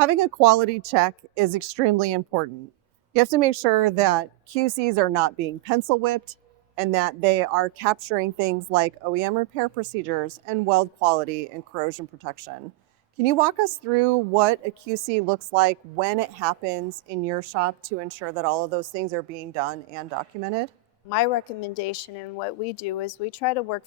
Having a quality check is extremely important. You have to make sure that QCs are not being pencil whipped and that they are capturing things like OEM repair procedures and weld quality and corrosion protection. Can you walk us through what a QC looks like when it happens in your shop to ensure that all of those things are being done and documented? My recommendation and what we do is we try to work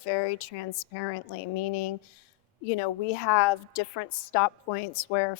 very transparently, meaning, we have different stop points where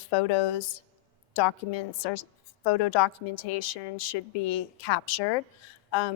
documents, or photo documentation should be captured.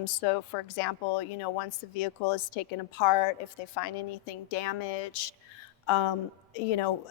So for example, once the vehicle is taken apart, if they find anything damaged, um, you know,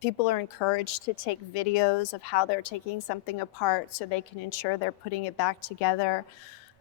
people are encouraged to take videos of how they're taking something apart so they can ensure they're putting it back together.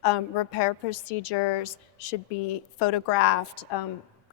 Repair procedures should be photographed,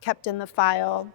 kept in the file.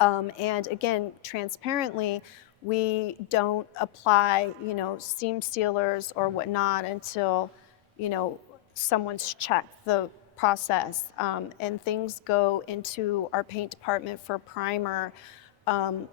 And again, transparently, we don't apply, seam sealers or whatnot until, someone's checked the process. And things go into our paint department for primer,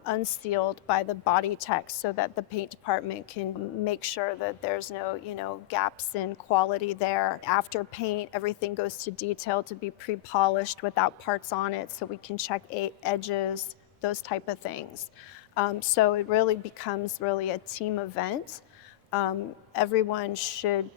unsealed by the body tech so that the paint department can make sure that there's no, gaps in quality there. After paint, everything goes to detail to be pre-polished without parts on it so we can check edges, those type of things. So it really becomes a team event. Everyone should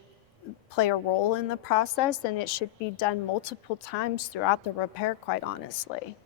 play a role in the process, and it should be done multiple times throughout the repair, quite honestly.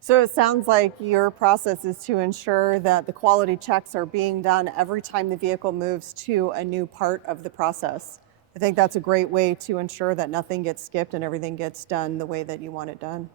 So it sounds like your process is to ensure that the quality checks are being done every time the vehicle moves to a new part of the process. I think that's a great way to ensure that nothing gets skipped and everything gets done the way that you want it done.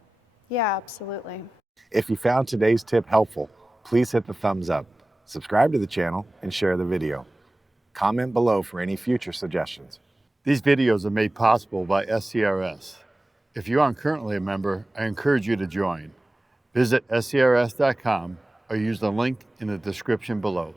Yeah, absolutely. If you found today's tip helpful, please hit the thumbs up, subscribe to the channel, and share the video. Comment below for any future suggestions. These videos are made possible by SCRS. If you aren't currently a member, I encourage you to join. Visit scrs.com or use the link in the description below.